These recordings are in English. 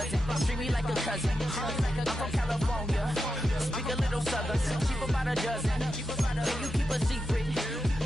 buzzing. Treat me like a cousin. I'm from California. Speak a little southern. Cheap about a dozen. Can you keep a secret?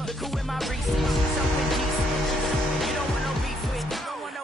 Look who in my recent. Something decent. You don't want no beef with.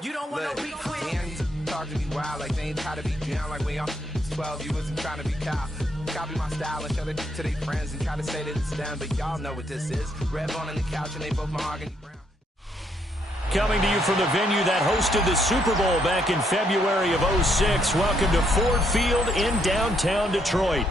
You don't want no beef with. Talk to me wild like they ain't try to be down like when y'all 12. You wasn't trying to be Kyle. Copy my style and show it to their friends and try to say that it's them, but y'all know what this is. Red on the couch and they both mahogany brown. Coming to you from the venue that hosted the Super Bowl back in February of '06. Welcome to Ford Field in downtown Detroit.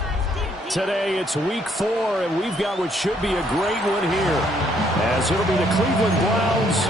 Today it's week 4, and we've got what should be a great one here, as it'll be the Cleveland Browns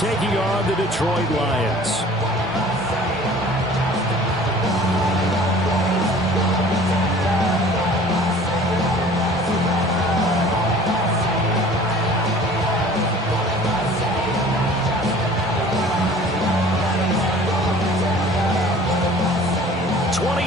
taking on the Detroit Lions.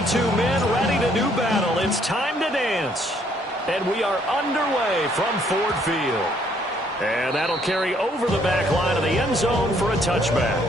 Two men ready to do battle. It's time to dance. And we are underway from Ford Field. And that'll carry over the back line of the end zone for a touchback.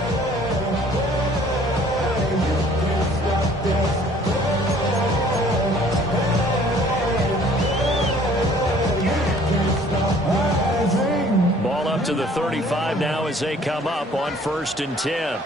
Ball up to the 35 now as they come up on 1st and 10.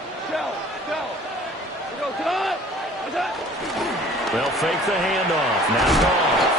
They'll fake the handoff. Now Goff.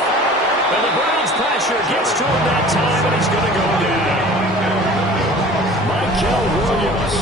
And the Browns pressure gets to him that time, and he's going to go down. Michael Williams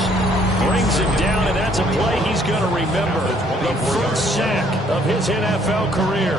brings him down, and that's a play he's going to remember. The first sack of his NFL career.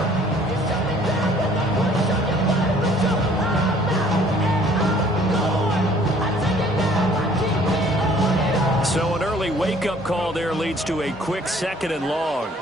So an early wake-up call there leads to a quick 2nd and long.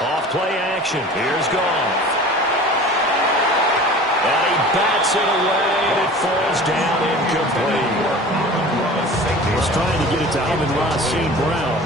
Off play action. Here's Goff. And he bats it away, and it falls down incomplete. He was trying to get it to Amon-Ra St. Brown,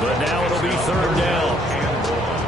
but now it'll be 3rd down.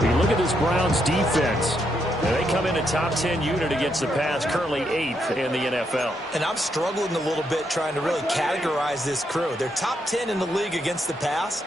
We look at this Browns defense. And they come in a top 10 unit against the pass, currently 8th in the NFL. And I'm struggling a little bit trying to really categorize this crew. They're top 10 in the league against the pass,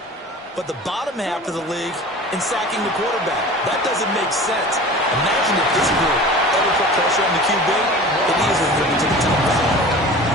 but the bottom half of the league in sacking the quarterback. That doesn't make sense. Imagine if this group ever put pressure on the QB, it easily moved to the top half.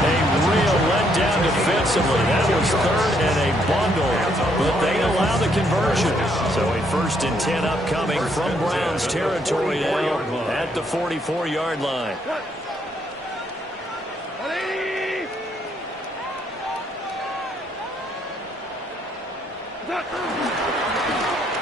A real letdown defensively. That was 3rd and a bundle, but they allow the conversion. So a 1st and 10 upcoming from Browns territory now at the 44-yard line.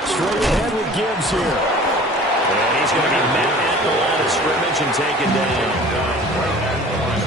Straight ahead with Gibbs here. And he's going to be met at the line of scrimmage and taken down.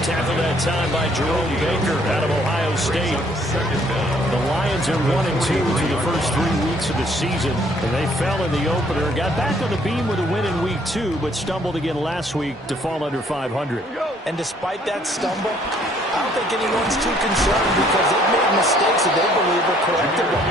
Tackled that time by Jerome Baker out of Ohio State. The Lions are 1-2 through the first 3 weeks of the season, and they fell in the opener. Got back on the beam with a win in week 2, but stumbled again last week to fall under 500. And despite that stumble, I don't think anyone's too concerned because they've made mistakes that they believe are correctable.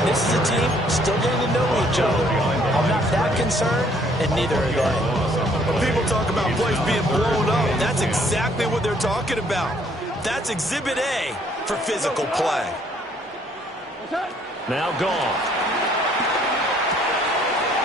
And this is a team still getting to know each other. I'm not that concerned, and neither are they. When people talk about plays being blown up, that's exactly what they're talking about. That's Exhibit A for physical play. Now Goff.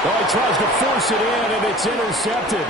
Oh, he tries to force it in, and it's intercepted.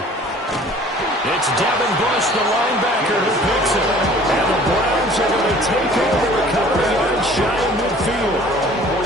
It's Devin Bush, the linebacker, who picks it. And the Browns are going to take over a couple of yards shy of midfield.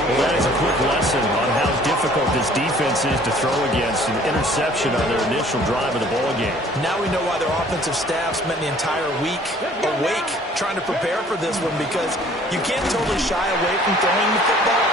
Well, that is a quick lesson on how difficult this defense is to throw against. An interception on their initial drive of the ball game. Now we know why their offensive staff spent the entire week awake trying to prepare for this one, because you can't totally shy away from throwing the football,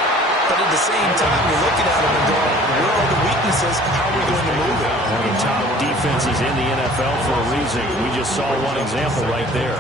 but at the same time, you're looking at them and going, where are the weaknesses? How are we going to move it? One of the top defenses in the NFL for a reason. We just saw one example right there.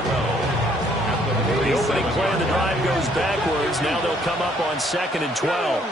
The opening play of the drive goes backwards. Now they'll come up on 2nd and 12.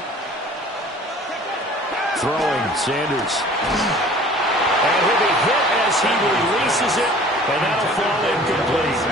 Throwing, Sanders. And he'll be hit as he releases it, and that'll fall incomplete.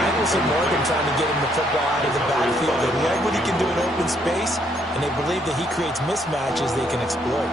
Eccleson Morgan trying to get him the football out of the backfield. They like what he can do in open space, and they believe that he creates mismatches they can exploit.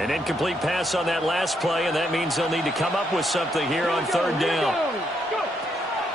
An incomplete pass on that last play, and that means they'll need to come up with something here on 3rd down.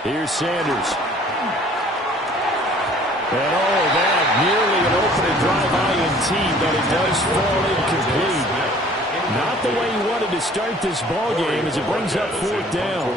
Here's Sanders. but it does fall incomplete. Not the way he wanted to start this ball game as it brings up 4th down.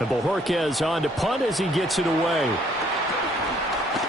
And Bojorquez on to punt as he gets it away.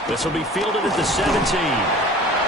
This will be fielded at the 17.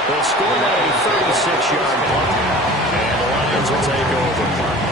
They'll score that a 36-yard punt, and the Lions will take over.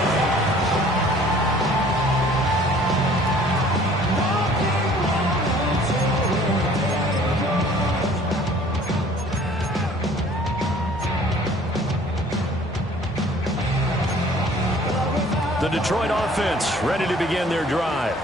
The Detroit offense ready to begin their drive.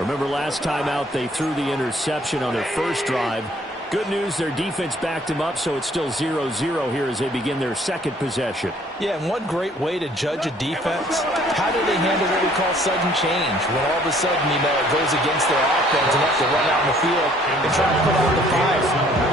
Remember last time out they threw the interception on their first drive. Good news, their defense backed them up, so it's still 0-0 here as they begin their second possession. Yeah, and one great way to judge a defense, how do they handle what we call sudden change? When all of a sudden, you know, it goes against their offense and have to run out in the field and try to put out the fire.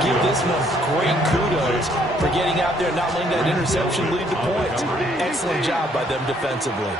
Give this one great kudos for getting out there and not letting that interception lead to points. Excellent job by them defensively.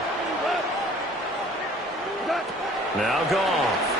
Now Goff.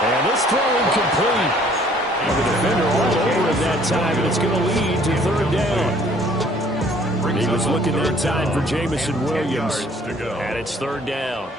And this throw incomplete. The defender all over it that time, and it's going to lead to 3rd down. He was looking that time for Jameson Williams. And it's 3rd down.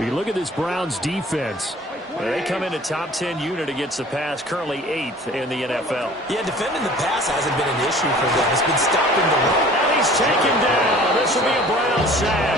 You look at this Browns defense. They come in a top 10 unit against the pass, currently 8th in the NFL. Yeah, defending the pass hasn't been an issue for them. It's been stopping the run. And he's taken down. This will be a Brown sack.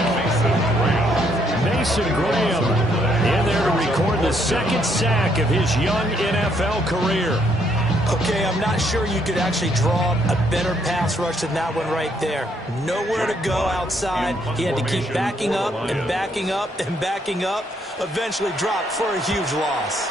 Mason Graham in there to record the 2nd sack of his young NFL career. Okay, I'm not sure you could actually draw a better pass rush than that one right there. Nowhere to go outside. He had to keep backing up and backing up and backing up. Eventually dropped for a huge loss.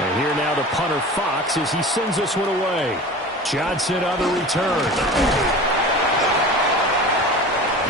And here now the punter Fox as he sends this one away. Johnson on the return.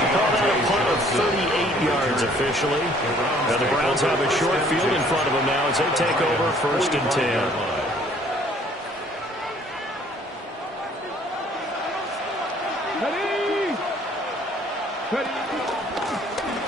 Called out a punt of 38 yards officially. Now the Browns have a short field in front of them now as they take over 1st and 10.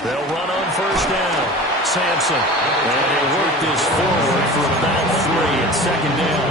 They'll run on 1st down. Sampson. And they work this forward for about 3 at 2nd down.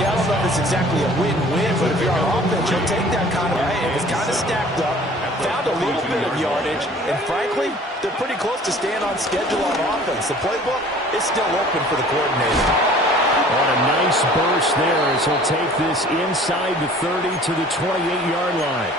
Yeah, I don't know if it's exactly a win-win, but if you're on offense, you'll take that kind of way. It was kind of stacked up, found a little bit of yardage, and frankly, they're pretty close to staying on schedule on offense. The playbook is still open for the coordinator. On a nice burst there as he'll take this inside the 30 to the 28-yard line.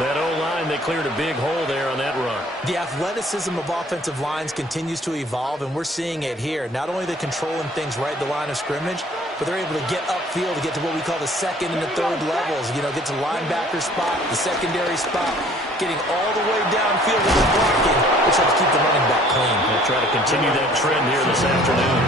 That O-line, they cleared a big hole there on that run. The athleticism of offensive lines continues to evolve, and we're seeing it here. Not only are they controlling things right at the line of scrimmage, but they're able to get upfield to get to what we call the 2nd and the 3rd levels. You know, get to linebacker spot, the secondary spot, getting all the way downfield with the blocking, which helps keep the running back clean. They'll try to continue that trend here this afternoon.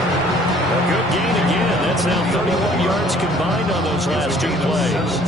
A good gain again. That's now 31 yards combined on those last 2 plays.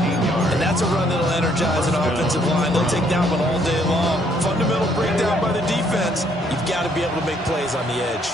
And that's a run that'll energize an offensive line. They'll take that one all day long. Fundamental breakdown by the defense. You've got to be able to make plays on the edge.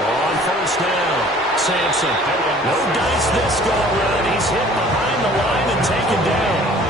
On 1st down, Sampson. No dice this go around. He's hit behind the line and taken down.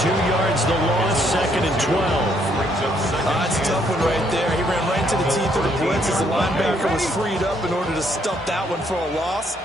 2 yards the loss, 2nd and 12. That's a tough one right there. He ran right into the teeth of the blitz as the linebacker was freed up in order to stuff that one for a loss.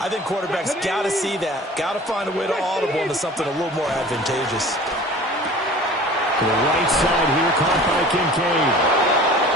I think quarterbacks got to see that. Got to find a way to audible into something a little more advantageous. To the right side here, caught by Kincaid.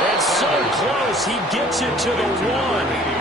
And so close, he gets it to the 1.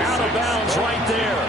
Out of bounds right there.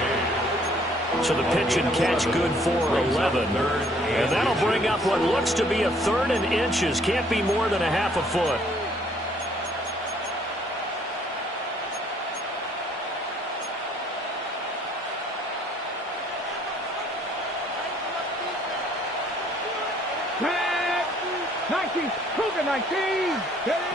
So the pitch and catch good for 11. And that'll bring up what looks to be a 3rd and inches. Can't be more than a half a foot.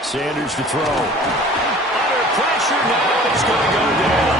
Sanders to throw. Under pressure now, it's going to go down.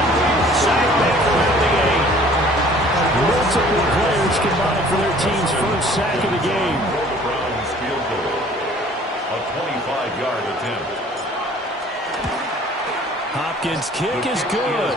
Sack back around the 8. Multiple players combined for their team's first sack of the game. The Browns field goal. A 25-yard attempt. Hopkins' kick is good.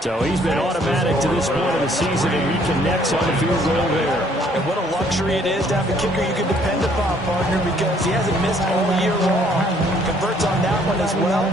So he's been automatic to this point of the season, and he connects on the field goal there. And what a lucky luxury it is to have a kicker you can depend upon, partner, because he hasn't missed all year long. Converts on that one as well.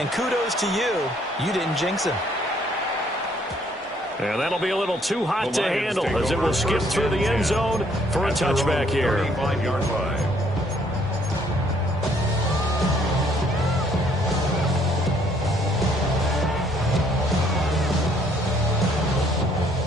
And kudos to you. You didn't jinx him. And that'll be a little too hot to handle as it will skip through the end zone for a touchback here. 35-yard line.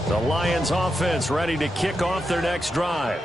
The Lions offense ready to kick off their next drive.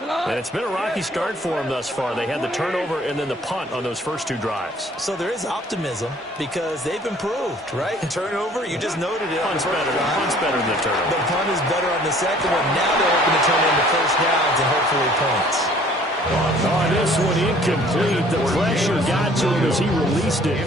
And it's been a rocky start for them thus far. They had the turnover and then the punt on those first two drives. So there is optimism because they've improved, right? Turnover, you just noted it. Punt's better than the turnover. The punt is better on the second one. Now they're hoping to turn into first downs and hopefully points. On this one, incomplete. The pressure got to him as he released it.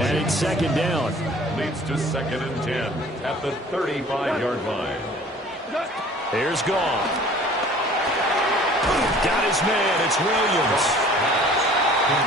And it's second down. Leads to 2nd and 10 at the 35-yard line. Here's Goff. Got his man. It's Williams.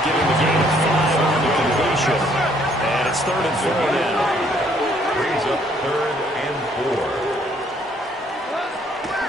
Giving the gain of 5 on the completion. And it's 3rd and 4 now. Brings up 3rd and 4.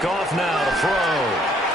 Goff now to throw.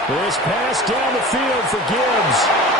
This pass down the field for Gibbs.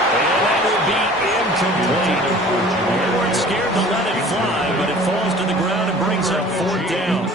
And that will be incomplete. They weren't scared to let it fly, but it falls to the ground and brings up 4th down.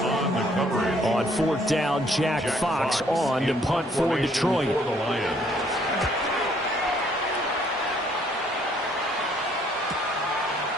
On 4th down, Jack Fox on to punt for Detroit.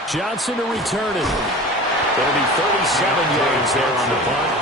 Johnson to return it. It'll be 37 yards there on the punt.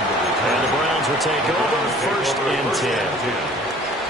And the Browns will take over 1st and 10.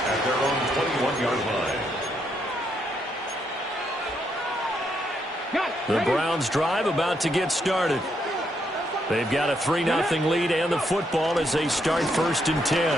At their own 21-yard line. The Browns drive about to get started. They've got a 3-0 lead and the football as they start 1st and 10. And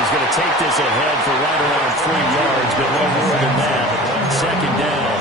he's going to take this ahead for right around 3 yards, but no more than that. 2nd down.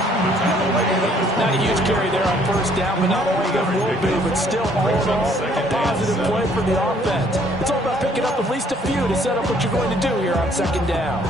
Not a huge carry there on 1st down, but not only good will be, but still all in all, a positive play for the offense. It's all about picking up at least a few to set up what you're going to do here on 2nd down.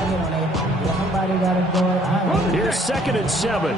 Here's 2nd and 7.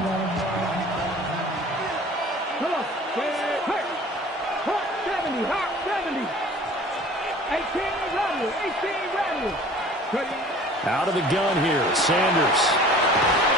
Out of the gun here, Sanders.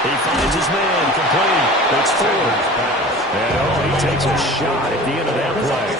He finds his man, complete. It's Ford. And he takes a shot at the end of that play.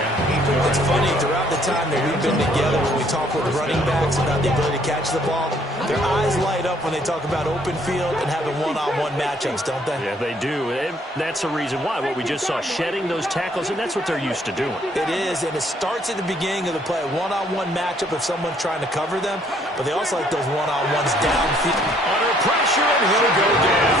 It's funny, throughout the time that we've been together, when we talk with running backs about the ability to catch the ball, their eyes light up when they talk about open field and having one-on-one matchups, don't they? Yeah, they do. And that's the reason why. What we just saw, shedding those tackles, and that's what they're used to doing. It is, and it starts at the beginning of the play. One-on-one matchup if someone's trying to cover them, but they also like those one-on-ones downfield. Under pressure, and he'll go down.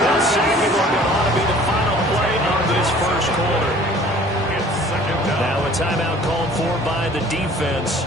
Well, Samuel ought to be the final play of this first quarter. Now a timeout called for by the defense.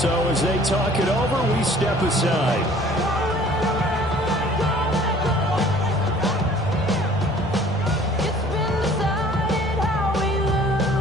So as they talk it over, we step aside.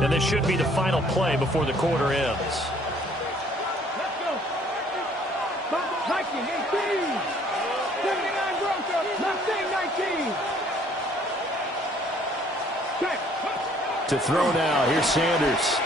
And this should be the final play before the quarter ends. Let's go. 19, 18. 79 Broncos. 19. Check. To throw now, here's Sanders.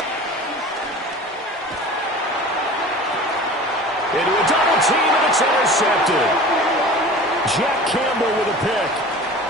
Into a double team, and it's intercepted. Jack Campbell with a pick.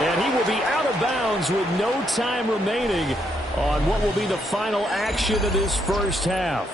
And he will be out of bounds with no time remaining on what will be the final action of this first half.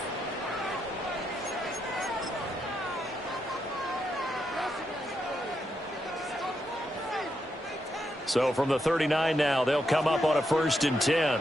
So from the 39 now, they'll come up on a 1st and 10.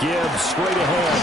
Gibbs straight ahead.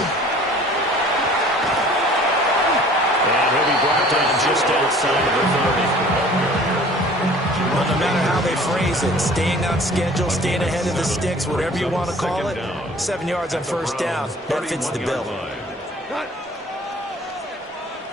And he'll be brought down just outside of the 30. Well, no matter how they phrase it, staying on schedule, staying ahead of the sticks, whatever you want to call it, 7 yards on 1st down, that fits the bill.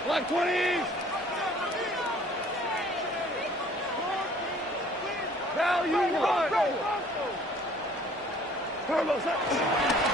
Black 20.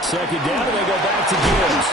Second down, and they go back to Gibbs.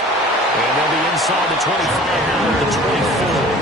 And they'll be inside the 25 now to the 24.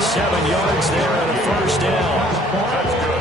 7 yards there on a 1st down. That's good.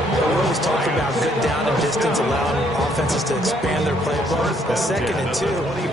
always talk about good down and distance, allowing offenses to expand their playbook. But 2nd and 2,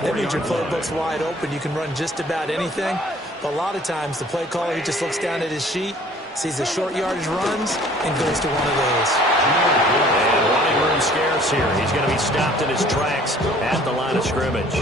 that means your playbook's wide open. You can run just about anything. But a lot of times, the play caller, he just looks down at his sheet, sees the short yardage runs, and goes to one of those. And running room scarce here. He's going to be stopped in his tracks at the line of scrimmage.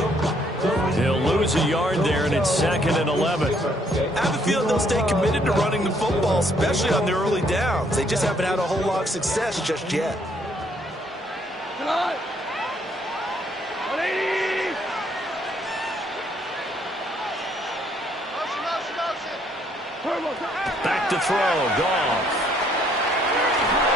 He'll lose a yard there, and it's 2nd and 11. I have a feeling they'll stay committed to running the football, especially on their early downs. They just haven't had a whole lot of success just yet. Come on. 180. Back to throw. Goff.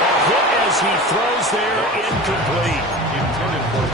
A hit as he throws there, incomplete.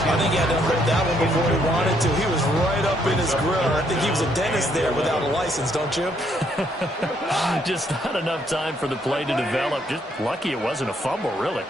I think he had to hold that one before he wanted to. He was right up in his grill. I think he was a dentist there without a license, don't you? Just not enough time for the play to develop. Just lucky it wasn't a fumble, really.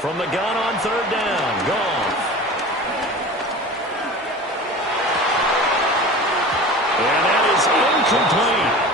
From the gun on 3rd down. Goff. And that is incomplete.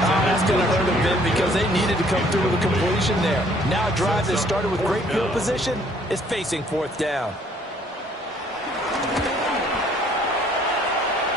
That's going to hurt a bit because they needed to come through with a completion there. Now a drive that started with great field position is facing 4th down.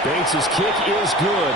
Bates' kick is good.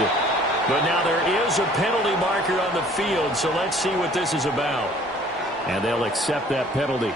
But now there is a penalty marker on the field, so let's see what this is about. And they'll accept that penalty.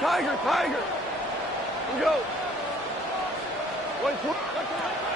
Tiger. Here we go.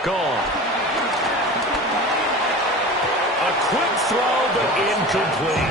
Gone. A quick throw, but incomplete.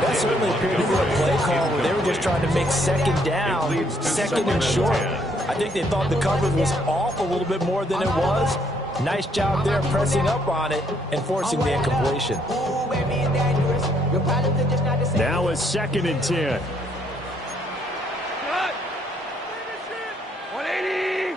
That certainly appeared to be a play call where they were just trying to make 2nd down, 2nd and short. I think they thought the coverage was off a little bit more than it was. Nice job there pressing up on it and forcing the incompletion. Now it's 2nd and 10. 180.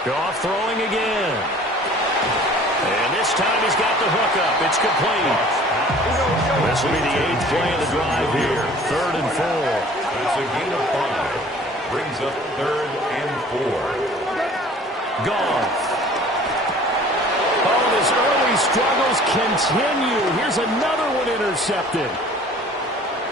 Goff throwing again. And this time he's got the hookup. It's complete. This will be the 8th play of the drive here. 3rd and 4. That's a gain of 5. Brings up 3rd and 4. Goff. Oh, his early struggles continue. Here's another one intercepted.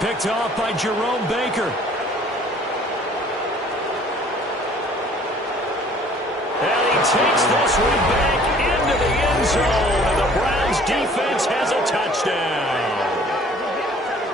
Picked off by Jerome Baker. And he takes this one back into the end zone. And the Browns defense has a touchdown.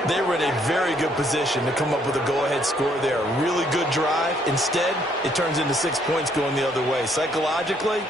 They were in a very good position to come up with a go-ahead score there. A really good drive. Instead, it turns into 6 points going the other way. Psychologically,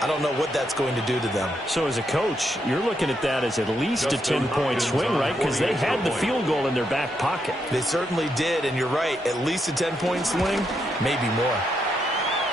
I don't know what that's going to do to them. So as a coach, you're looking at that as at least a 10-point swing, right? Because they had the field goal in their back pocket. They certainly did, and you're right. At least a 10-point swing, maybe more.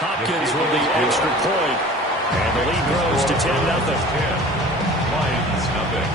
Hopkins with the extra point. And the lead grows to 10-0. Lions nothing.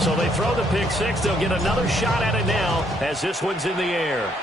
So they throw the pick six. They'll get another shot at it now as this one's in the air.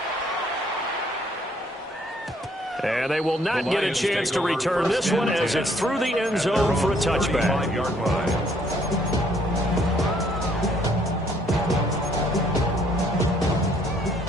And they will not get a chance to return this one as it's through the end zone for a touchback.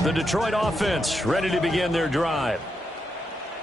The Detroit offense ready to begin their drive.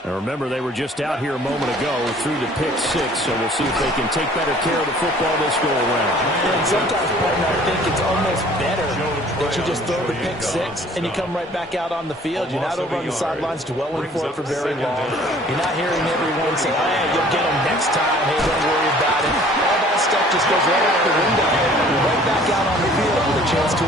Now remember, they were just out here a moment ago through the pick six, so we'll see if they can take better care of the football this go around. And sometimes, partner, I think it's almost better that you just throw the pick six and you come right back out on the field. You're not over on the sidelines dwelling for it for very long. You're not hearing everyone say, hey, you'll get them next time. Hey, don't worry about it. All that stuff just goes right out the window. You're right back out on the field with a chance to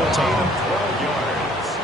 attain. 12 yards.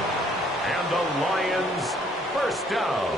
And the Lions first down.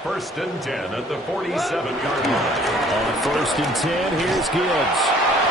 1st and 10 at the 47-yard line. On 1st and 10, here's Gibbs.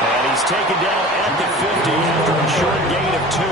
And he's taken down at the 50 after a short gain of 2.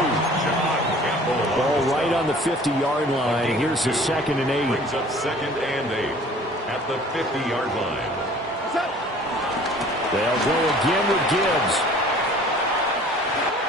Ball right on the 50-yard line. Here's the 2nd and 8. Brings up 2nd and 8 at the 50-yard line. They'll go again with Gibbs.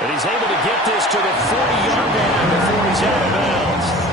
And he's able to get this to the 40-yard line before he's out of bounds.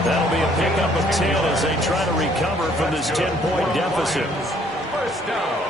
That'll be a pickup of 10 as they try to recover from this 10-point deficit. First down.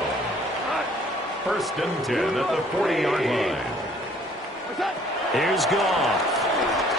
1st and 10 at the 40-yard line. Here's Goff.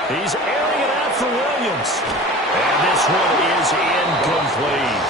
He's airing it out for Williams. And this one is incomplete.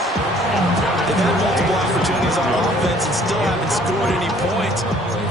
They've had multiple opportunities on offense and still haven't scored any points.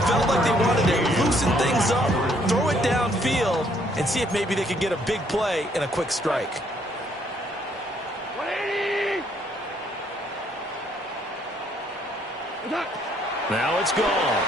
Felt like they wanted to loosen things up, throw it downfield, and see if maybe they could get a big play and a quick strike. 180. Now it's gone.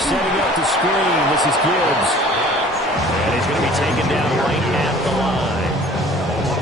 Setting up the screen, this is Gibbs. And he's going to be taken down right at the line.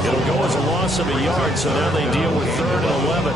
It'll go as a loss of a yard, so now they deal with 3rd and 11.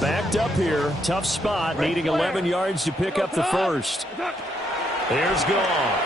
Backed up here, tough spot, needing 11 yards to pick up the first. There's Goff.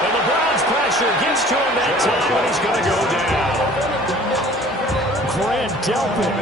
And the Browns pressure gets to him that time, but he's going to go down. Grant Delpit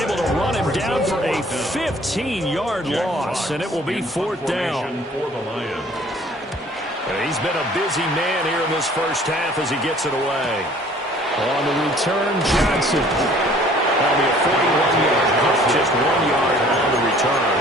able to run him down for a 15-yard loss, and it will be 4th down. And he's been a busy man here in this first half as he gets it away. On the return, Johnson. That'll be a 41-yard punt, just 1 yard on the return.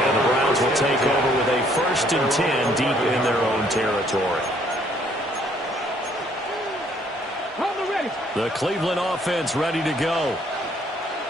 And the Browns will take over with a 1st and 10 deep in their own territory. The Cleveland offense ready to go.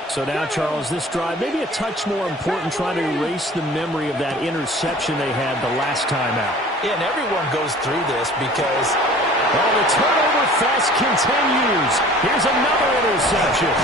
So now, Charles, this drive maybe a touch more important, trying to erase the memory of that interception they had the last time out. Yeah, and everyone goes through this because the turnover fest continues. Here's another interception.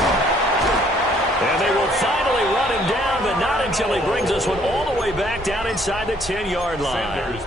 And they will finally run him down, but not until he brings this one all the way back down inside the 10-yard line.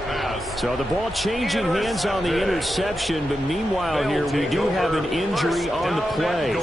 So the ball changing hands on the interception, but meanwhile here we do have an injury on the play.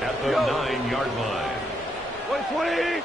At the 9-yard line. 120.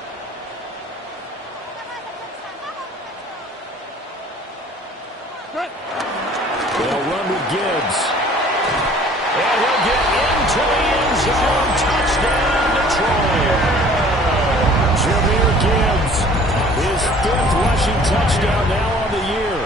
They'll run with Gibbs. And he'll get into the end zone. Touchdown, Detroit. Jahmyr Gibbs, his 5th rushing touchdown now on the year.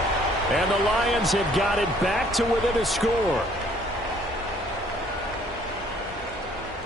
And the Lions have got it back to within a score.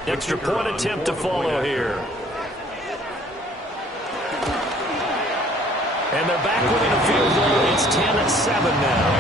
Extra point attempt to follow here. And they're back within a field goal. It's 10-7 now.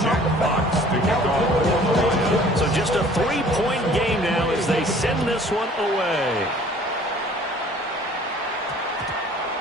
Jack Fox to kick off. So just a 3-point game now as they send this one away.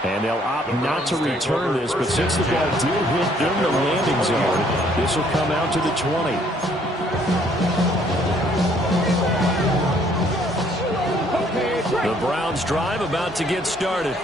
And they'll opt not to return this, but since the ball did hit in the landing zone, this will come out to the 20. The Browns drive about to get started.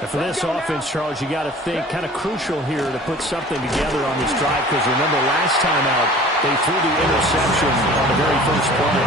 And for this offense, Charles, you got to think kind of crucial here to put something together on this drive, because remember last time out they threw the interception on the very first play.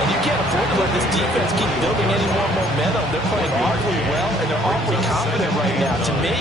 And you can't afford to let this defense keep building any more momentum. They're playing awfully well, and they're awfully confident right now. To me,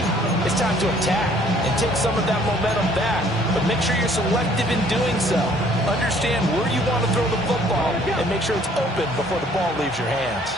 it's time to attack and take some of that momentum back. But make sure you're selective in doing so. Understand where you want to throw the football and make sure it's open before the ball leaves your hands.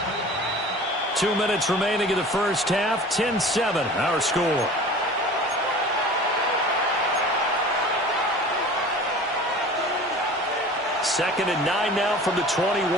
2 minutes remaining in the first half. 10-7, our score. Second and 9 now from the 21.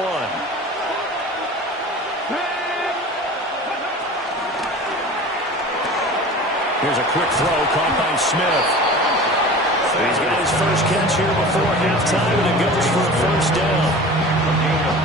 Here's a quick throw caught by Smith. He's got his first catch here before halftime, and it goes for a first down.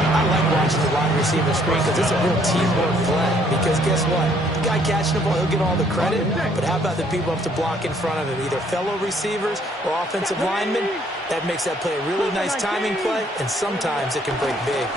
I like watching the wide receiver screen because it's a real teamwork play. Because guess what? The guy catching the ball, he'll get all the credit. But how about the people up to block in front of him, either fellow receivers or offensive linemen? That makes that play a really nice timing play, and sometimes it can break big.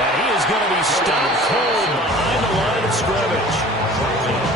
And he is going to be stopped cold behind the line of scrimmage.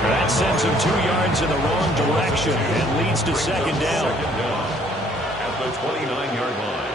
That sends him 2 yards in the wrong direction and leads to second down. At the 29-yard line.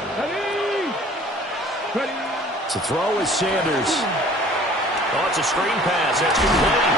To throw is Sanders. Oh, it's a screen pass. That's complete.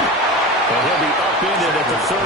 And he'll be upended at the 33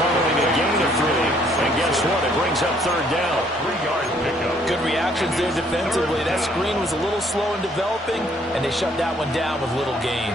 following a gain of 3. And guess what? It brings up third down. 3-yard pickup. Good reactions there defensively. That screen was a little slow in developing, and they shut that one down with little gain.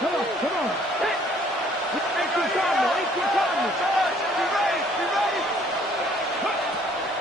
Come on. Ain't too common.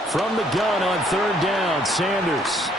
From the gun on third down, Sanders.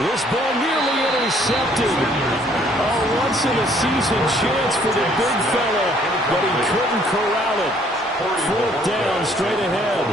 This ball nearly intercepted. A once-in-a-season chance for the big fella, but he couldn't corral it. Fourth down, straight ahead.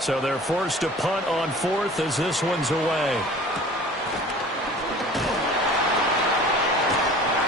So they're forced to punt on fourth as this one's away.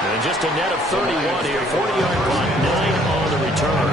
And just a net of 31 here. 40-yard punt, 9 on the return.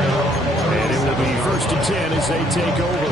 And it will be first and 10 as they take over.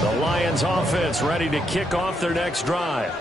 The Lions offense ready to kick off their next drive.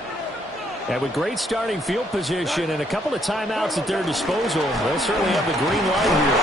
And with great starting field position and a couple of timeouts at their disposal, they'll certainly have the green light here.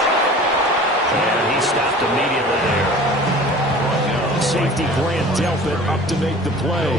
And he stopped immediately there. Safety Grant Delpit up to make the play.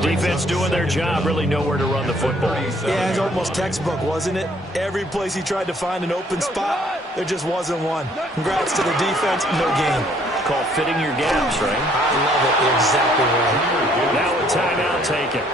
Defense doing their job, really nowhere to run the football. Yeah, it's almost textbook, wasn't it? Every place he tried to find an open spot, there just wasn't one. Congrats to the defense, no gain. Called fitting your gaps, right? I love it, exactly right. Now a timeout taken.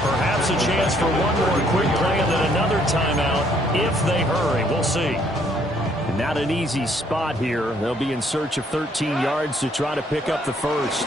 Perhaps a chance for one more quick play and then another timeout if they hurry. We'll see. Not an easy spot here. They'll be in search of 13 yards to try to pick up the first.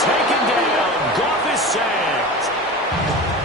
Taken down. Goff is sacked.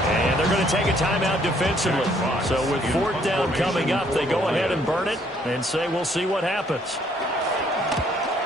And they're going to take a timeout defensively. So with fourth down coming up, they go ahead and burn it and say we'll see what happens.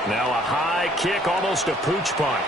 Now a high kick, almost a pooch punt.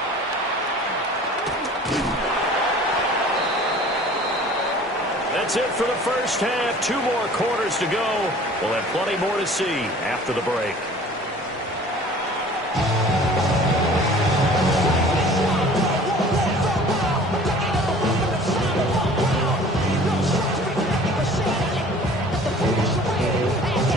That's it for the first half. 2 more quarters to go. We'll have plenty more to see after the break.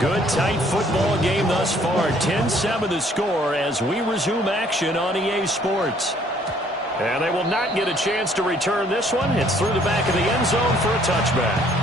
Good, tight football game thus far. 10-7 the score as we resume action on EA Sports. And they will not get a chance to return this one. It's through the back of the end zone for a touchback.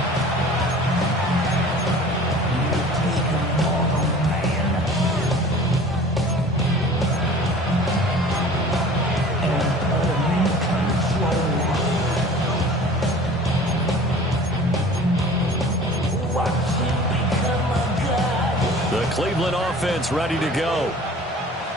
Cleveland offense ready to go.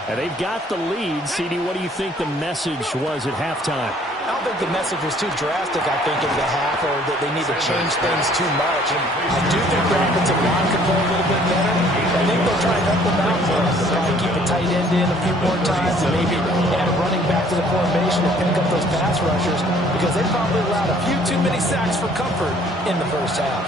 And they've got the lead. CD, what do you think the message was at halftime? I don't think the message was too drastic, I think, in the half, or that they need to change things too much. And I do think the offensive line could play a little bit better. I think they'll try and help them out for us. They'll probably keep the tight end in a few more times and maybe add a running back to the formation and pick up those pass rushers because they probably allowed a few too many sacks for comfort in the first half.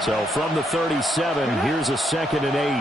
So from the 37, here's a 2nd and 8.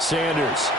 Sanders.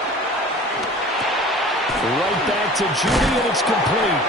Right back to Judy, and it's complete.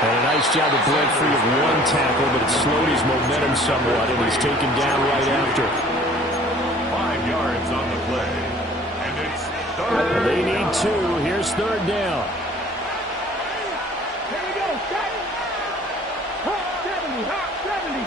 And a nice job to break free of one tackle, but it slowed his momentum somewhat, and he's taken down right after. 5 yards on the play. And it's third. They need 2. Here's third down. Here we go, set. Hot 70, hot 70.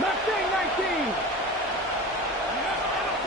Mustang 19.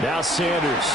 Now Sanders.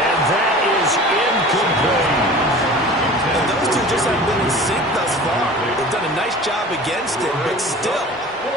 And that is incomplete. And those two just haven't been in sync thus far. They've done a nice job against him, but still,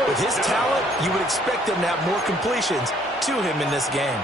with his talent, you would expect them to have more completions to him in this game.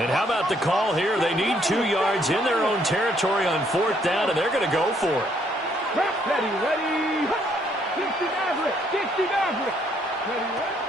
And how about the call here? They need 2 yards in their own territory on fourth down, and they're going to go for it. Ready. 60 Maverick. 60 Maverick. Ready.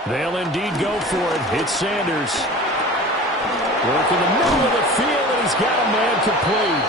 They'll indeed go for it. It's Sanders. Work in the middle of the field, and he's got a man complete.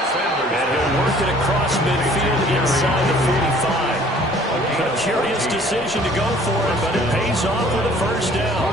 And he'll work it across midfield inside the 45. A curious decision to go for it, but it pays off with a first down.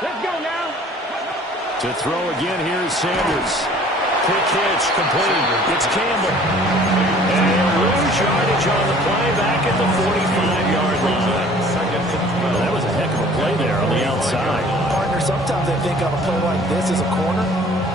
Let's go now. To throw again, here's Sanders. Quick hitch, complete. It's Campbell. And he'll lose yardage on the play back at the 45-yard line. Well, that was a heck of a play there on the outside. Partner, sometimes I think on a play like this as a corner,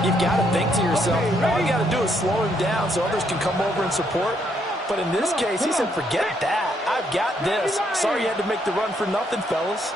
you've got to think to yourself, all you got to do is slow him down so others can come over and support. But in this case, he said, forget that. I've got this. Sorry you had to make the run for nothing, fellas.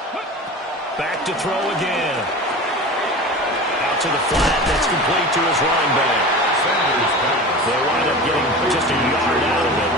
Back to throw again. Out to the flat. That's complete to his running back. They'll wind up getting just a yard out of it.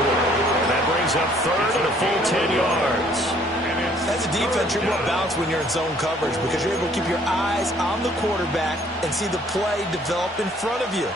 And that brings up third and a full 10 yards. As a defense, you're more balanced when you're in zone coverage because you're able to keep your eyes on the quarterback and see the play develop in front of you.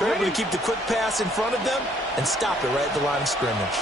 You're able to keep the quick pass in front of them and stop it right at the line of scrimmage.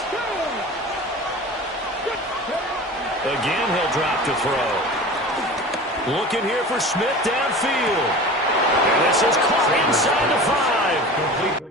Again, he'll drop to throw. Looking here for Smith downfield. And this is caught inside the 5.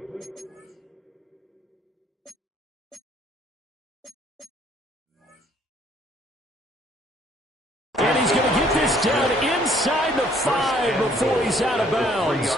And he's going to get this down inside the 5 before he's out of bounds.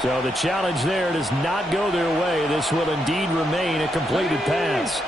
So the challenge there does not go their way. This will indeed remain a completed pass.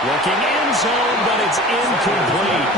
Looking end zone, but it's incomplete.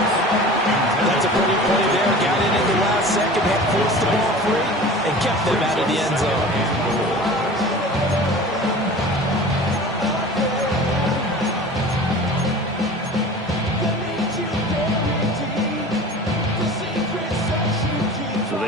That's a pretty play there. Got in at the last second, had forced the ball free, and kept them out of the end zone.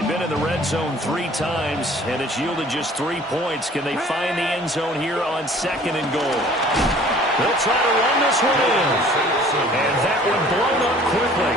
In the red zone 3 times, and it's yielded just 3 points. Can they find the end zone here on 2nd and goal? They'll try to run this one in. And that one blown up quickly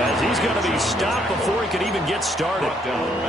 as he's going to be stopped before he could even get started.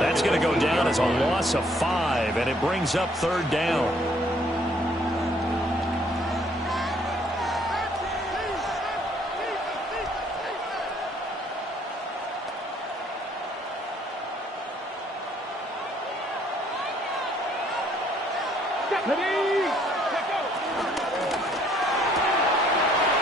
That's going to go down as a loss of 5, and it brings up 3rd down.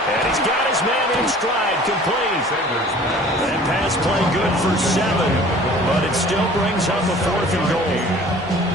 And he's got his man in stride, complete. That pass play good for 7, but it still brings up a 4th and goal.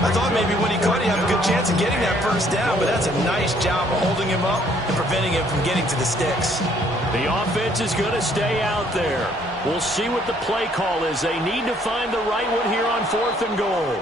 I thought maybe when he caught it, he'd have a good chance of getting that first down, but that's a nice job of holding him up and preventing him from getting to the sticks. The offense is going to stay out there. We'll see what the play call is. They need to find the right one here on 4th and goal.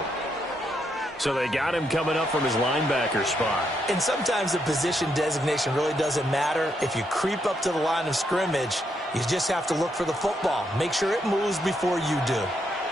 So they got him coming up from his linebacker spot. And sometimes the position designation really doesn't matter. If you creep up to the line of scrimmage, you just have to look for the football. Make sure it moves before you do.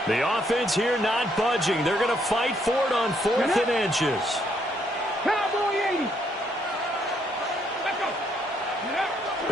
The offense here not budging. They're going to fight for it on 4th and inches. Cowboy 80.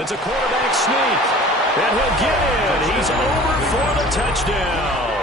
It's a quarterback sneak. And he'll get in. He's over for the touchdown.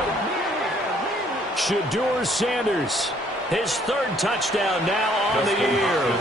Shedeur Sanders. His 3rd touchdown now on the year.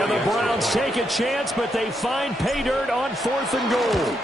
And the Browns take a chance, but they find pay dirt on 4th and goal.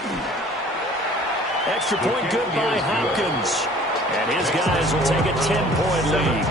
Extra point good by Hopkins. And his guys will take a 10-point lead.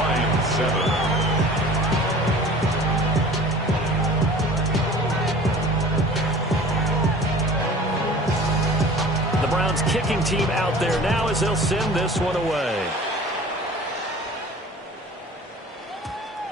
Line 7. The Browns kicking team out there now as they'll send this one away.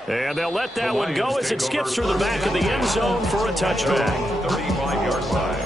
And they'll let that one go as it skips through the back of the end zone for a touchback. 35-yard line.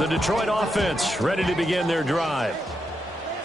The Detroit offense ready to begin their drive.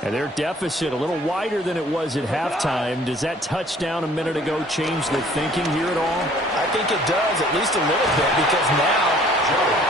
And their deficit a little wider than it was at halftime. Does that touchdown a minute ago change the thinking here at all? I think it does, at least a little bit, because now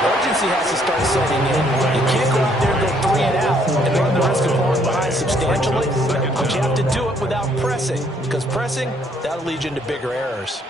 urgency has to start setting in. You can't go out there and go 3 and out and run the risk of falling behind substantially, but you have to do it without pressing, because pressing, that'll lead you into bigger errors.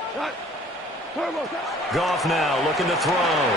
Goff now looking to throw.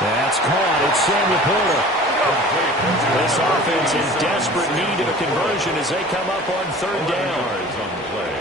That's caught. It's Sam Laporta. This offense in desperate need of a conversion as they come up on 3rd down. Yards on the play.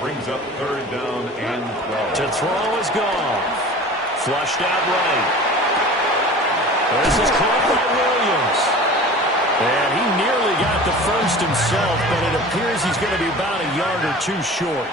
Brings up 3rd down and 12. To throw is Goff. Flushed out right. This is caught by Williams. And he nearly got the first himself, but it appears he's going to be about a yard or 2 short.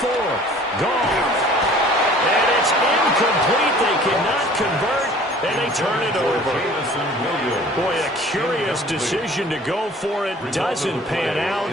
fourth. Goff. And it's incomplete. They cannot convert, and they turn it over. Boy, a curious decision to go for it. Doesn't pan out.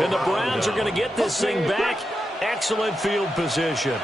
And the Browns are going to get this thing back. Excellent field position.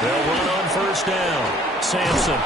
They'll run on first down. Sampson.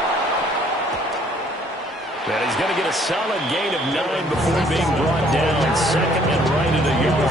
And he's going to get a solid gain of 9 before being brought down. Second and right at a yard.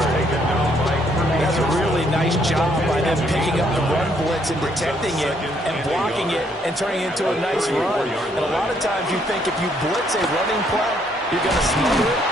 That's a really nice job by them picking up the run blitz and detecting it and blocking it and turning it into a nice run. And a lot of times you think if you blitz a running play, you're going to smother it.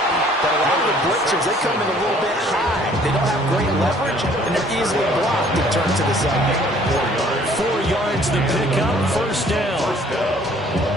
But a lot of the blitzers, they come in a little bit high. They don't have great leverage, and they're easily blocked and turned to the side. 4 yards the pickup, first down.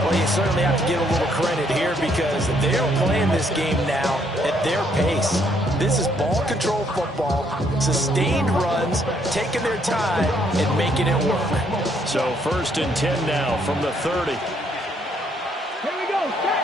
Well, you certainly have to give a little credit here because they're playing this game now at their pace. This is ball control football, sustained runs, taking their time, and making it work. So first and 10 now from the 30. Here we go. Set.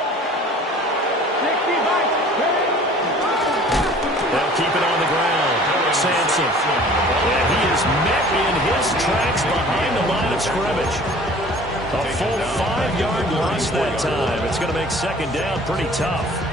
65. They'll keep it on the ground. Sampson. And he is met in his tracks behind the line of scrimmage. A full 5-yard loss that time. It's going to make second down pretty tough.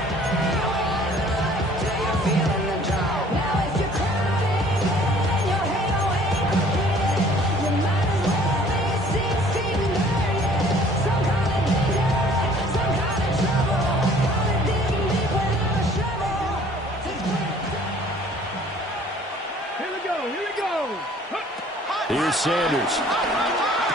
Here's Sanders.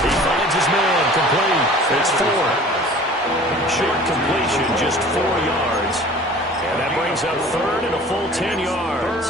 He finds his man, complete. It's 4. Short completion, just 4 yards. And that brings up third and a full 10 yards.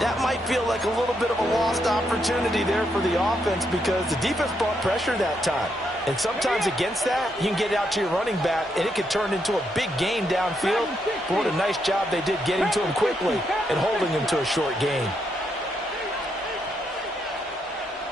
That might feel like a little bit of a lost opportunity there for the offense because the defense brought pressure that time. And sometimes against that, you can get out to your running back, and it could turn into a big gain downfield. But what a nice job they did getting to him quickly and holding him to a short gain.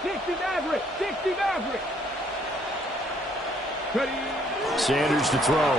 60 Maverick. 60 Maverick. Sanders to throw.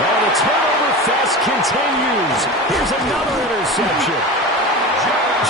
And the turnover fest continues. Here's another interception.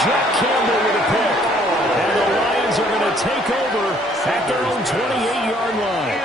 Jack Campbell with a pick. And the Lions are going to take over at their own 28-yard line.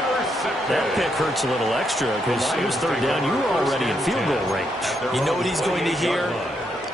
That pick hurts a little extra because it was third down. You were already in field goal range. You know what he's going to hear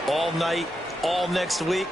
all night, all next week?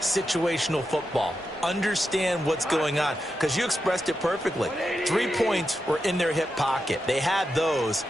Situational football. Understand what's going on because you expressed it perfectly. 3 points were in their hip pocket. They had those.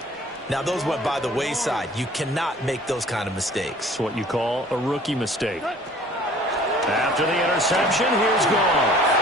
Now, those went by the wayside. You cannot make those kind of mistakes. It's what you call a rookie mistake. After the interception, here's Goff.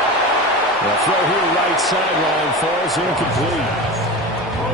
The throw here right sideline falls incomplete.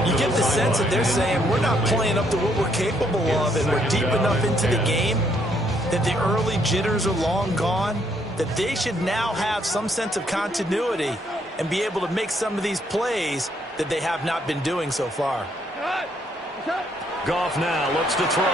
You get the sense that they're saying we're not playing up to what we're capable of and we're deep enough into the game that the early jitters are long gone, that they should now have some sense of continuity and be able to make some of these plays that they have not been doing so far. Goff now looks to throw. A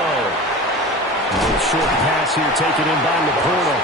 little short pass here taken in by Laporta.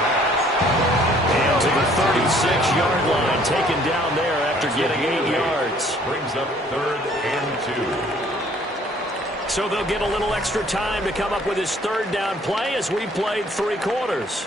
And to the 36-yard line, taken down there after getting 8 yards. Brings up third and 2. So they'll get a little extra time to come up with his third down play as we played 3 quarters.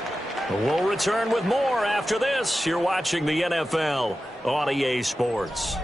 We'll return with more after this. You're watching the NFL on EA Sports.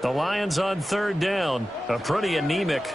The Lions on third down. A very anemic,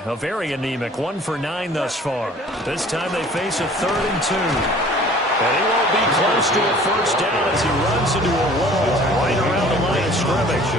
1 for 9 thus far. This time they face a 3rd and 2. And he won't be close to a first down as he runs into a wall right around the line of scrimmage.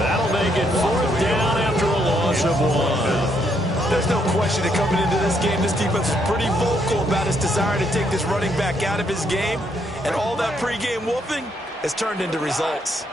That'll make it 4th down after a loss of 1. There's no question that coming into this game, this defense was pretty vocal about its desire to take this running back out of his game. And all that pregame whooping has turned into results.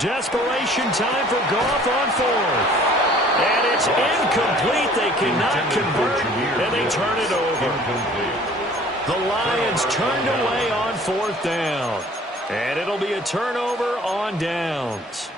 Desperation time for Goff on 4th. And it's incomplete. They cannot convert, and they turn it over. The Lions turned away on 4th down. And it'll be a turnover on downs.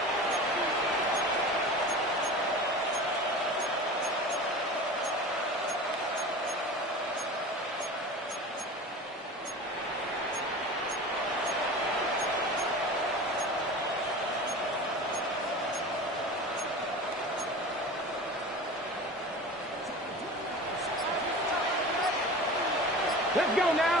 Let's go now.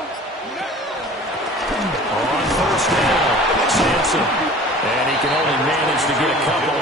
On first down, Sampson. And he can only manage to get a couple.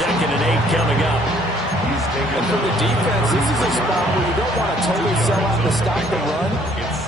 2nd and 8 coming up. And for the defense, this is a spot where you don't want to totally sell out to stop the run,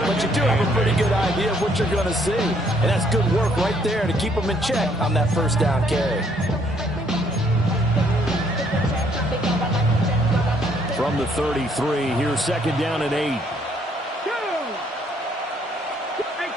but you do have a pretty good idea of what you're going to see. And that's good work right there to keep them in check on that first down carry. From the 33, here's 2nd down and 8.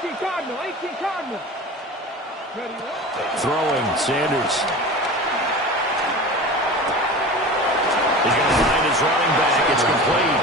18 Cardinal, 18 Cardinal. Throwing, Sanders. He's going to find his running back. It's complete.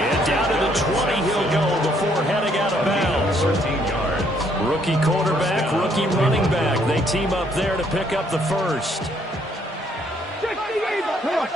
And down to the 20 he'll go before heading out of bounds. 13 yards. Rookie quarterback, rookie running back. They team up there to pick up the first. Come on.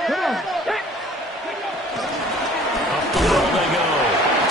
Up the middle they go.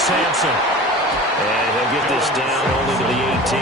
Sampson. And he'll get this down only to the 18.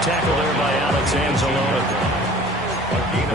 Tackled there by Alex Anzalone.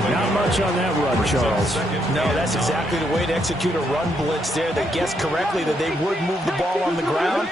Not much on that run, Charles. No, that's exactly the way to execute a run blitz there. They guessed correctly that they would move the ball on the ground,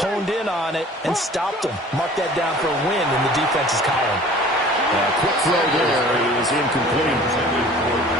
honed in on it, and stopped them. Mark that down for a win in the defense's column. Quick throw there is incomplete.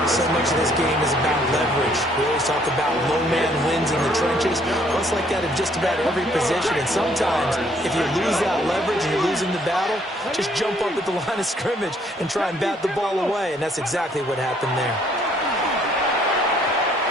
So much of this game is about leverage. We always talk about low man wins in the trenches. Well, it's like that in just about every position. And sometimes, if you lose that leverage and you're losing the battle, just jump up at the line of scrimmage and try and bat the ball away. And that's exactly what happened there.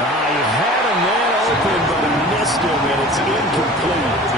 You had him man open, but he missed him, and it's incomplete.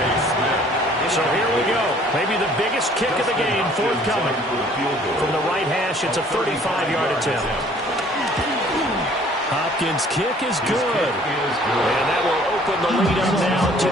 So here we go. Maybe the biggest kick of the game forthcoming. From the right hash, it's a 35-yard attempt. Hopkins' kick is good. And that will open the lead up now to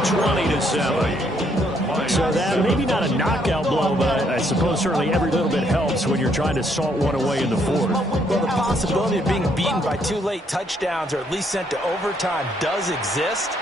20-7. So that, maybe not a knockout blow, but I suppose certainly every little bit helps when you're trying to salt one away in the fourth. Well, the possibility of being beaten by 2 late touchdowns or at least sent to overtime does exist.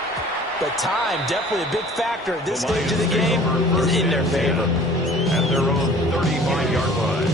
But time, definitely a big factor at this stage of the game, is in their favor. At their own 35-yard line.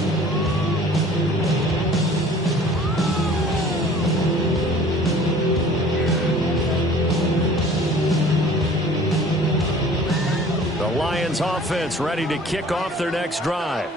The Lions offense ready to kick off their next drive.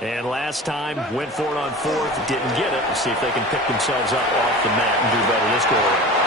And last time, went for it on 4th, didn't get it. We'll see if they can pick themselves up off the mat and do better this go around.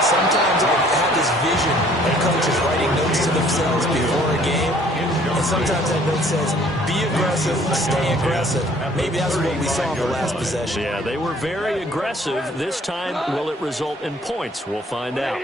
Sometimes I have this vision of coaches writing notes to themselves before a game, and sometimes that note says, be aggressive, stay aggressive. Maybe that's what we saw in the last possession. Yeah, they were very aggressive. This time, will it result in points? We'll find out.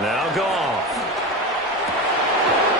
Now Goff.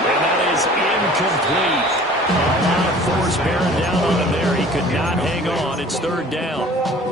And that is incomplete. A lot of force bearing down on him there. He could not hang on. It's 3rd down.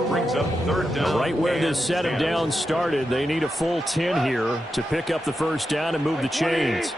Brings up 3rd down. Right where this set of downs started, they need a full 10 here to pick up the first down and move the chains.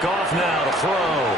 Goff now to throw.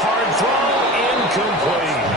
Hard throw, incomplete.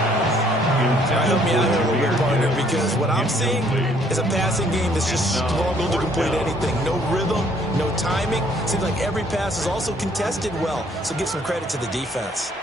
Help me out here a little bit, partner, because what I'm seeing is a passing game that's just struggled to complete anything. No rhythm, no timing. Seems like every pass is also contested well, so give some credit to the defense.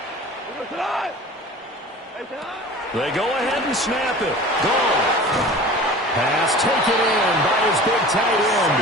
They go ahead and snap it. Goff. Pass taken in by his big tight end.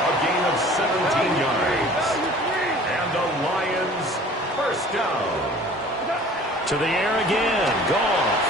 A gain of 17 yards. And the Lions first down. To the air again. Goff.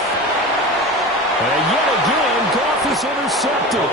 And yet again, Goff is intercepted.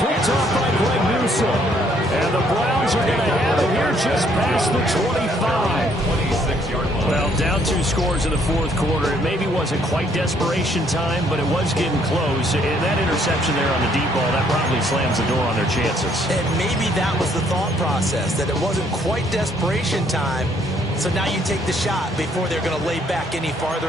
Picked off by Greg Newsome. And the Browns are going to have it here just past the 25. 26-yard line. Well, down 2 scores in the 4th quarter. It maybe wasn't quite desperation time, but it was getting close. And that interception there on the deep ball, that probably slams the door on their chances. And maybe that was the thought process, that it wasn't quite desperation time. So now you take the shot before they're going to lay back any farther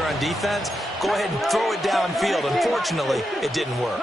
on defense. Go ahead and throw it downfield. Unfortunately, it didn't work.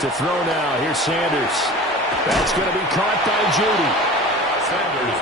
To throw now, here's Sanders. That's going to be caught by Judy.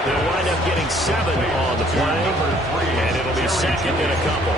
They'll wind up getting 7 on the play, and it'll be 2nd and a couple.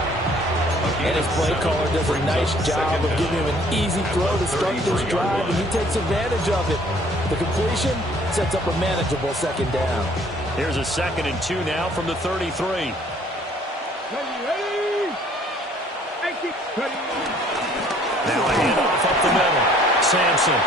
And his play caller does a nice job of giving him an easy throw to start this drive, and he takes advantage of it. The completion sets up a manageable 2nd down. Here's a 2nd and 2 now from the 33. Now a handoff up the middle. Sampson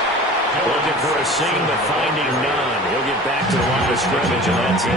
looking for a seam, but finding none. He'll get back to the line of scrimmage, and that's it.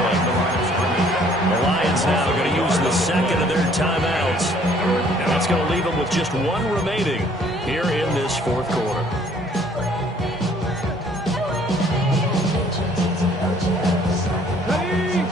The Lions now going to use the second of their timeouts. And that's going to leave them with just one remaining here in this fourth quarter.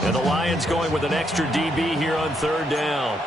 And the Lions going with an extra DB here on third down.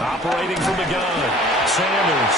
Operating from the gun, Sanders.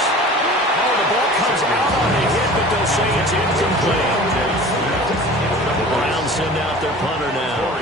Oh, the ball comes out on the hit, but they'll say it's incomplete. The Browns send out their punter now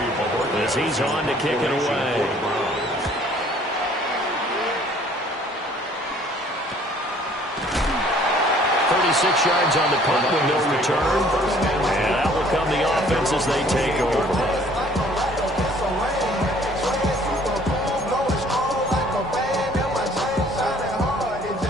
as he's on to kick it away. Yards on the punt with no return. And out will come the offense as they take over.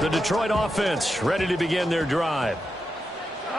The Detroit offense ready to begin their drive.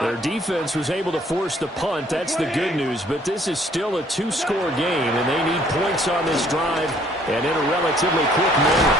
Their defense was able to force the punt. That's the good news. But this is still a two-score game, and they need points on this drive and in a relatively quick manner.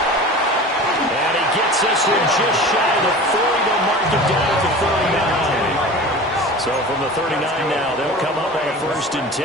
And he gets this one just shy of the 40. They'll mark it down at the 39. So from the 39 now, they'll come up on a 1st and 10.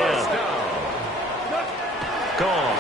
Gone.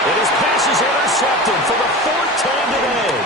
And his pass is intercepted for the 4th time today.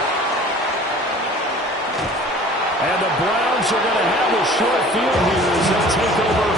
And the Browns are going to have a short field here as they take over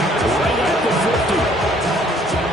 right at the 50.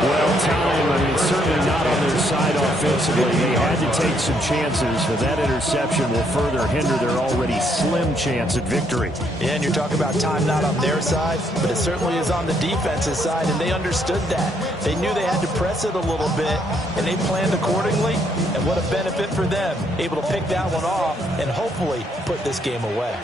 Well, time, certainly not on their side offensively. They had to take some chances, but that interception will further hinder their already slim chance at victory. Yeah, and you're talking about time not on their side, but it certainly is on the defensive side, and they understood that. They knew they had to press it a little bit, and they planned accordingly, and what a benefit for them, able to pick that one off and hopefully put this game away.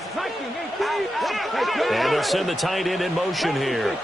And they'll send the tight end in motion here.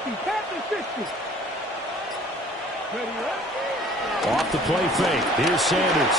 Off the play fake. Here's Sanders.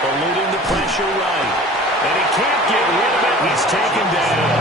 Eluding the pressure right. And he can't get rid of it. He's taken down.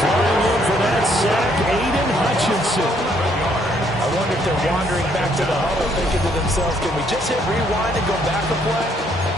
Flying in for that sack, Aiden Hutchinson. I wonder if they're wandering back to the huddle thinking to themselves, can we just hit rewind and go back a play?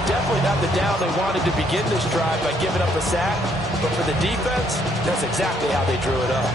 Definitely not the down they wanted to begin this drive by giving up a sack. But for the defense, that's exactly how they drew it up.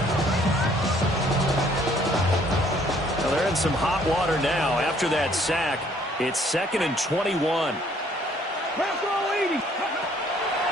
They're in some hot water now. After that sack, it's 2nd and 21.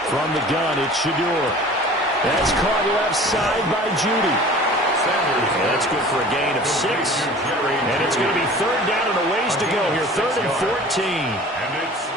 From the gun, it's Shedeur. That's caught left side by Judy. And that's good for a gain of 6. And it's going to be 3rd down and a ways to go here. 3rd and 14.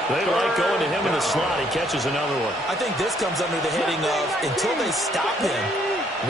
They like going to him in the slot. He catches another one. I think this comes under the heading of until they stop him,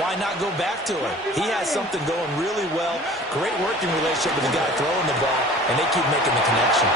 why not go back to him? He has something going really well. Great working relationship with the guy throwing the ball, and they keep making the connection.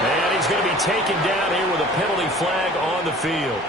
And he's going to be taken down here with a penalty flag on the field.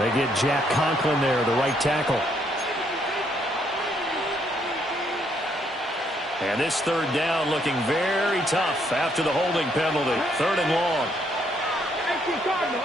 They get Jack Conklin there, the right tackle. And this 3rd down looking very tough after the holding penalty. 3rd and long. 18 Cardinal.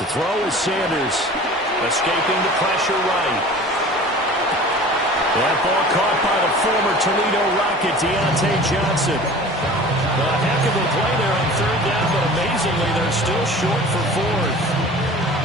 To throw is Sanders. Escaping the pressure right. That ball caught by the former Toledo Rocket, Deontay Johnson. A heck of a play there on 3rd down, but amazingly, they're still short for 4th.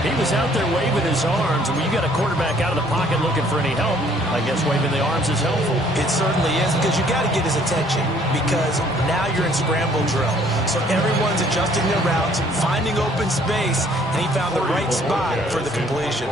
He was out there waving his arms, and when you got a quarterback out of the pocket looking for any help, I guess waving the arms is helpful. It certainly is, because you got to get his attention, because now you're in scramble drill. So everyone's adjusting their routes, finding open space, and he found the right spot for the completion.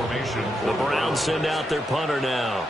The Browns send out their punter now,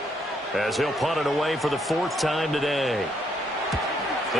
as he'll punt it away for the 4th time today.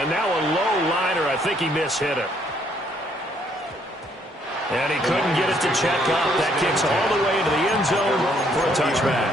And now a low liner. I think he mishit it. And he couldn't get it to check up. That kicks all the way into the end zone for a touchback.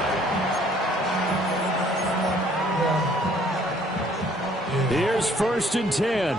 Here's 1st and 10.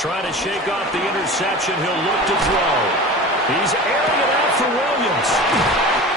Trying to shake off the interception. He'll look to throw. He's airing it out for Williams.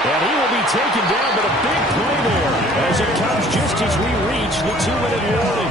And he will be taken down, but a big play there as it comes just as we reach the 2-minute warning.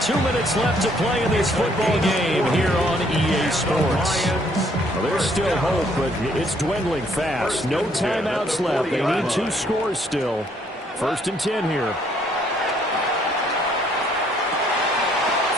2 minutes left to play in this football game here on EA Sports. Well, there's still hope, but it's dwindling fast. No timeouts left. They need 2 scores still. 1st and 10 here.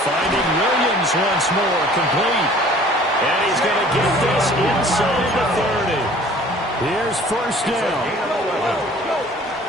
Finding Williams once more, complete. And he's going to get this inside the 30. Here's 1st down.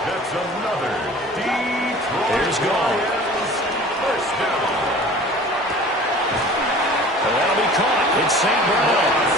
That's another Detroit Here's Gall. First down. And that'll be caught. It's St. Brown.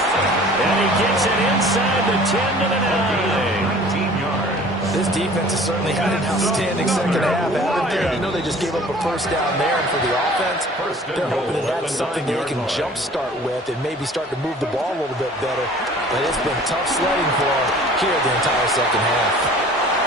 And he gets it inside the 10 to the 9. 19 yards. This defense has certainly had an outstanding second half, haven't they? You know they just gave up a 1st down there, and for the offense, they're hoping that that's something they can jumpstart with and maybe start to move the ball a little bit better. But it's been tough sledding for them here the entire second half.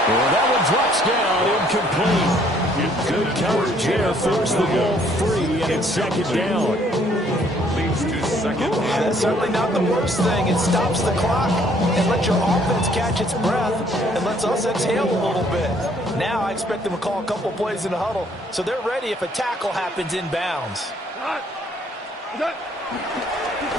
Well, that one drops down, incomplete. Good coverage there, forced the ball free, and it's 2nd down. Leads to 2nd. That's certainly not the worst thing. It stops the clock and lets your offense catch its breath and lets us exhale a little bit. Now I expect them to call a couple plays in the huddle so they're ready if a tackle happens inbounds.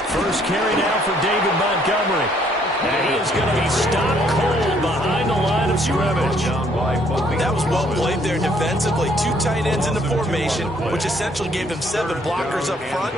First carry now for David Montgomery. And he is going to be stopped cold behind the line of scrimmage. That was well played there defensively. 2 tight ends in the formation, which essentially gave them 7 blockers up front.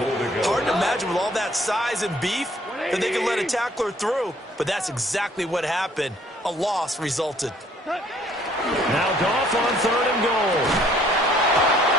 Hard to imagine with all that size and beef that they could let a tackler through. But that's exactly what happened. A loss resulted. Now Goff on 3rd and goal.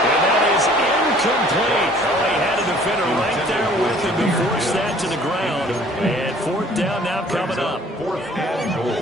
And that is incomplete. Oh, he had a defender right there with him to force that to the ground. And 4th down now coming up. 4th and goal.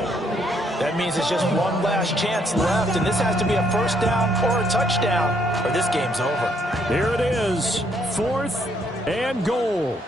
That means it's just one last chance left, and this has to be a 1st down or a touchdown, or this game's over. Here it is, 4th and goal.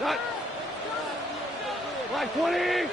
Like 20.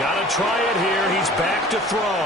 Gotta try it here. He's back to throw.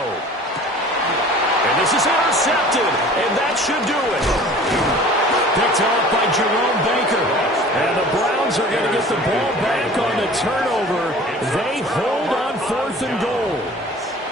And this is intercepted, and that should do it. Picked off by Jerome Baker. And the Browns are going to get the ball back on the turnover. They hold on 4th and goal.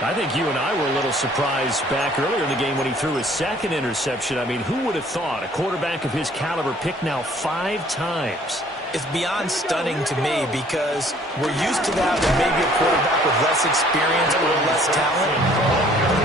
I think you and I were a little surprised back earlier in the game when he threw his 2nd interception. I mean, who would have thought a quarterback of his caliber picked now 5 times? It's beyond stunning to me because we're used to that with maybe a quarterback with less experience or less talent. A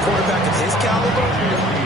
quarterback of his caliber,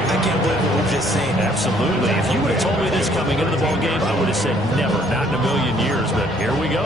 I can't believe what we've just seen. Absolutely. If you would have told me this coming into the ballgame, I would have said never, not in a million years, but here we go.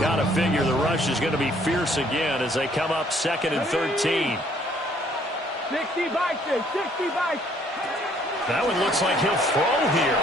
Got to figure the rush is going to be fierce again as they come up 2nd and 13. 60 by 6, 60 by 6. That one looks like he'll throw here.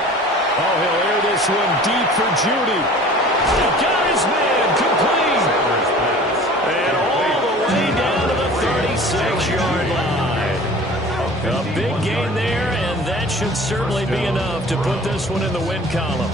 Oh, he'll air this one deep for Judy. He got his man complete. And all the way down to the 36-yard line. A big gain there, and that should certainly be enough to put this one in the win column.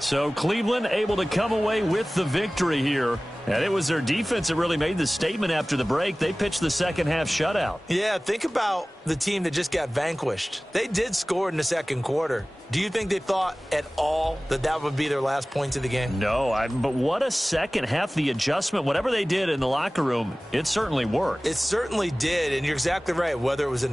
So Cleveland able to come away with the victory here. And it was their defense that really made the statement after the break. They pitched the 2nd half shutout. Yeah, think about the team that just got vanquished. They did score in the 2nd quarter. Do you think they thought at all that that would be their last points of the game? No, but what a second half. The adjustment, whatever they did in the locker room, it certainly worked. It certainly did, and you're exactly right. Whether it was an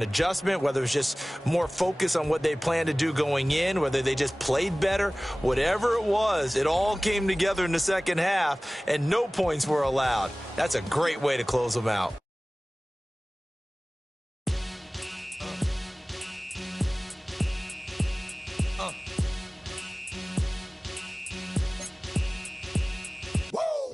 adjustment, whether it was just more focus on what they planned to do going in, whether they just played better, whatever it was, it all came together in the 2nd half, and no points were allowed. That's a great way to close them out.